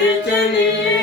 चलिए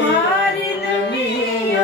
मारी लमी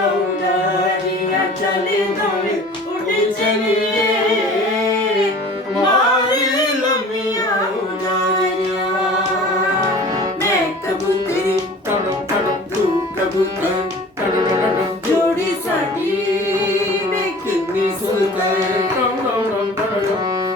उड़ारिया चले दौड़े उड़ चलिए मारी लमी उड़ारिया मैं कबूतरी तू कबूतर जोड़ी साडी वे कितनी सुंदर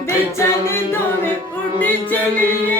वे चले दौड़े उड़ चलिए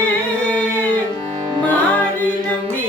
मारी लमी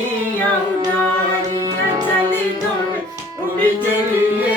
उड़ारिया चले दौड़े उड़ चलिए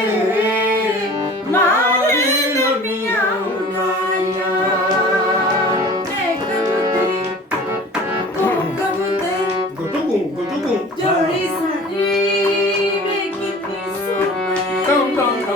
मारी लमी उड़ारिया मैं कबूतरी तू कबूतर जोड़ी साडी